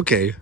Okay.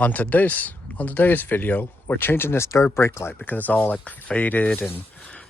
On today's video, we're changing this third brake light because it's all like faded and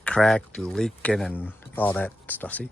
cracked, leaking, and all that stuff. See,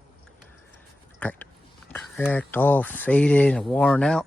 cracked, all faded and worn out.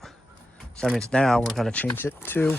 So that means now we're gonna change it to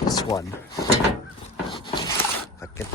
this one. Like it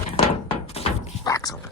backs open.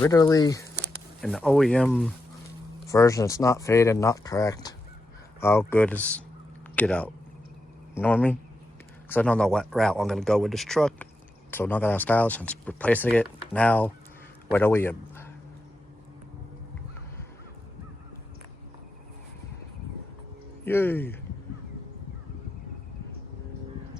Literally, in the OEM version, it's not faded, not cracked. How good is get out? You know what I mean? Because I don't know what route I'm gonna go with this truck, so I'm not gonna have style since replacing it now with OEM. Yay!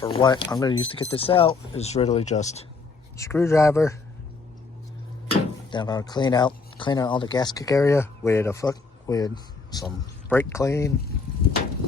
For what I'm gonna use to get this out is literally just a screwdriver. Then I'm gonna clean out all the gasket area with some brake clean.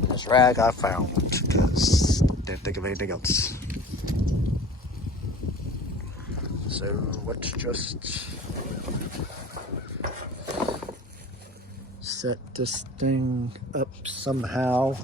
This rag I found because I didn't think of anything else. So let's just set this thing up somehow.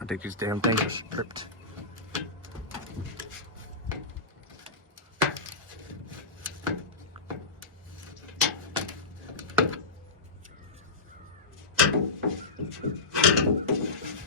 I think these damn things are stripped.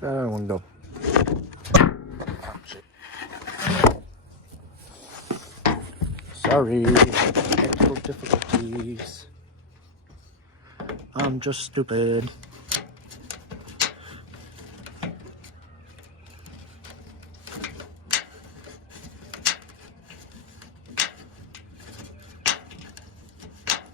That one go. Oh, shit. Sorry, technical difficulties. I'm just stupid.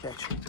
Bitch.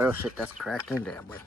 Oh shit, that's cracked in damn way.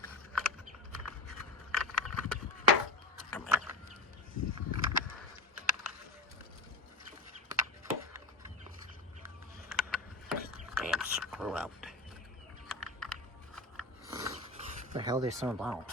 Come here. Damn screw out. What the hell are they so loud?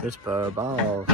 This bulb all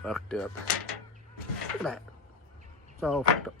fucked up. Look at that. It's all fucked up.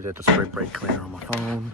I did the spray brake cleaner on my phone.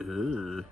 Ooh.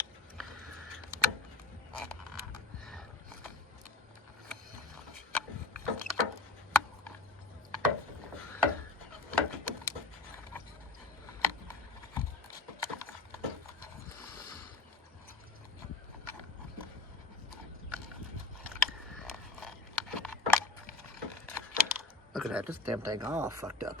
Look at that, this damn thing all fucked up.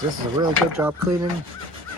This is a really good job cleaning?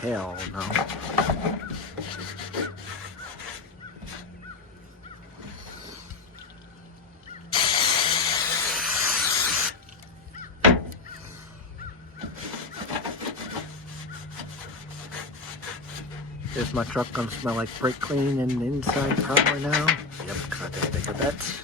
Hell no. Is my truck gonna smell like brake clean in the inside probably now? Yep, because I did bigger bets.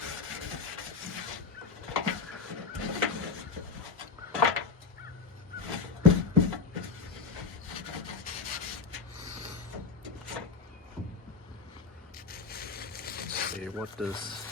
What does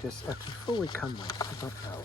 this actually fully come with? I don't know.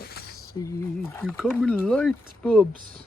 Let's see. You come with lights bulbs.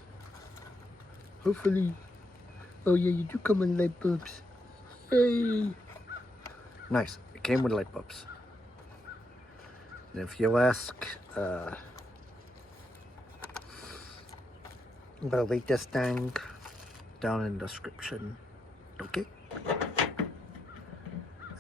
Hopefully. Oh yeah, you do come with light bulbs. Hey. Nice. It came with light bulbs. And if you ask, the latest thing down in the description. Okay.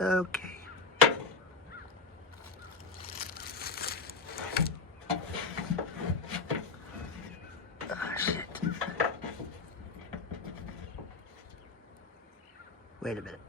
Okay. Ah, shit. Wait a minute.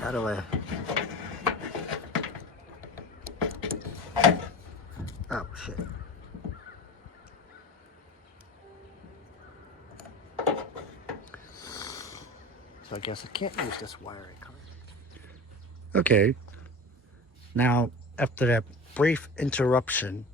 How do I? Oh shit. So I guess I can't use this wiring. Okay. Now, after that brief interruption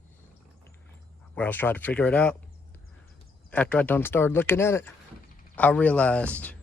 where I was trying to figure it out, after I done started looking at it, I realized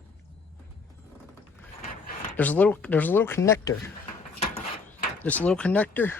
there's a little connector. This little connector,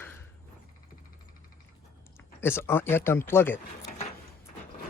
it's you have to unplug it.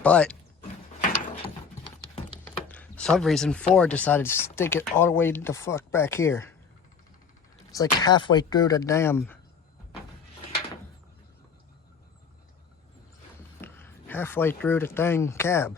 But some reason Ford decided to stick it all the way the fuck back here. It's like halfway through the damn halfway through the thing cab.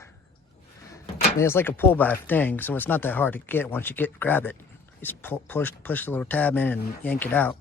I mean, it's like a pullback thing, so it's not that hard to get once you grab it. You just push the little tab in and yank it out.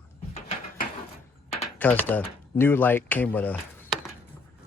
Because the new light came with a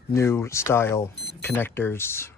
new style connectors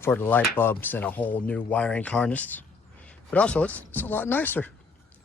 for the light bulbs and a whole new wiring harness. But also, it's a lot nicer.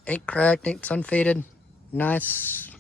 Ain't cracked, ain't sun faded. Nice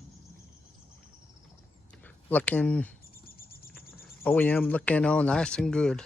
looking OEM, looking all nice and good.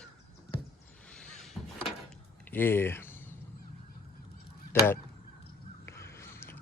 Yeah. That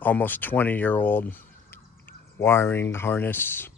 almost 20-year-old wiring harness,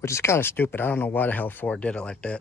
which is kind of stupid. I don't know why the hell Ford did it like that.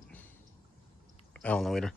I don't know either.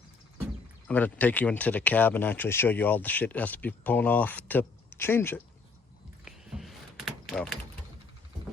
I'm gonna take you into the cab and actually show you all the shit that has to be pulled off to change it. Well,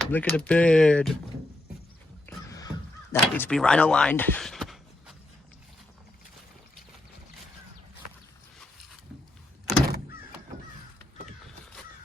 look at the bed. That needs to be right aligned.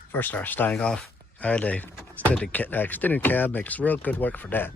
First, starting off, I had a extended cab, makes real good work for that.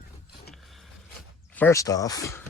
First off,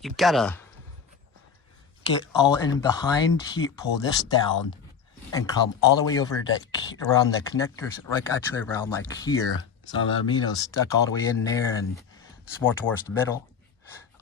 you gotta get all in behind, pull this down, and come all the way over that around the connectors, like actually around like here. So I mean, it was stuck all the way in there, and it's more towards the middle.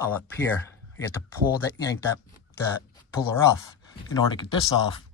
All up here, you have to pull that, yank that puller off. In order to get this off,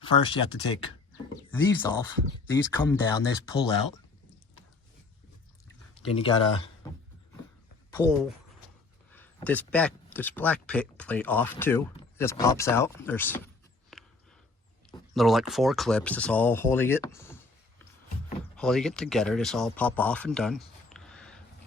first you have to take these off. These come down, these pull out. Then you gotta pull this black plate off too. This pops out. There's little like 4 clips. It's all holding it together. This all pop off and done.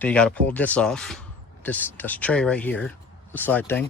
Then you gotta pull this off. This tray right here, the side thing.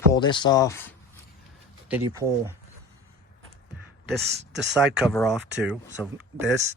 Pull this off. Then you pull this side cover off too. So this,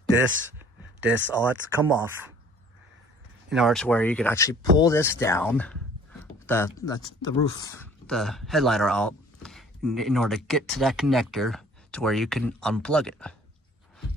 all that's come off. In order to where you can actually pull this down, that's the roof, the headliner out, in order to get to that connector to where you can unplug it.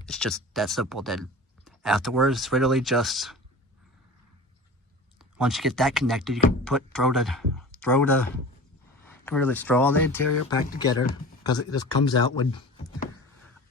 It's just that simple. Then afterwards, literally just once you get that connected, you can throw all the interior back together, because it just comes out when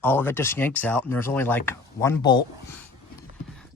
all of it just yanks out, and there's only like one bolt.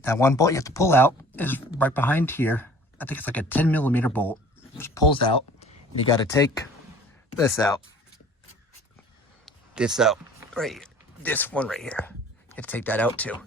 That one bolt you have to pull out is right behind here. I think it's like a 10mm bolt. It just pulls out, and you got to take this out. This out, right here. This one right here. You have to take that out too.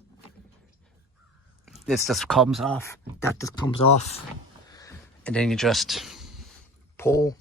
This just comes off. That just comes off. And then you just pull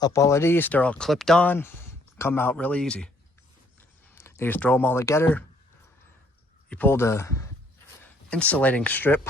up all of these. They're all clipped on. Come out really easy. Then you just throw them all together. You pull the insulating strip.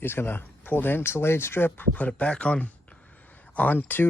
You're just gonna pull the insulated strip, put it back onto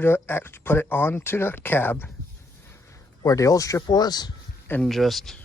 the cab where the old strip was, and just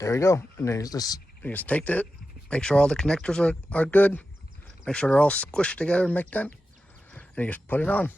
there you go. And then you just take it, make sure all the connectors are good, make sure they're all squished together and make that, and you just put it on.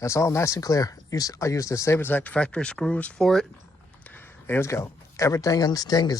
That's all nice and clear. I use the same exact factory screws for it. Here we go. Everything on this thing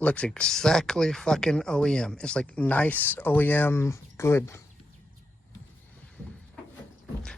looks exactly fucking OEM. It's like nice OEM, good.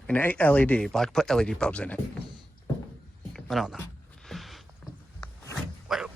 And it ain't LED, but I could put LED bulbs in it. I don't know. Whoa.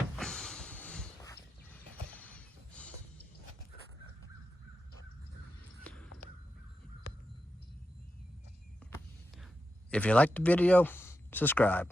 If you like the video, subscribe.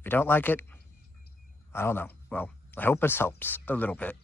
If you don't like it, I don't know. Well, I hope this helps a little bit.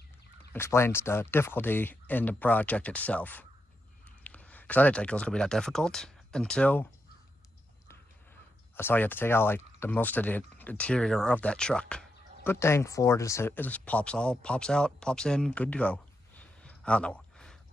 Explains the difficulty in the project itself. Because I didn't think it was going to be that difficult until I saw you have to take out like the most of the interior of that truck. Good thing Ford is it just pops out, pops in, good to go. I don't know.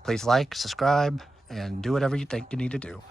Please like, subscribe, and do whatever you think you need to do.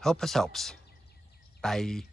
Hope this helps. Bye.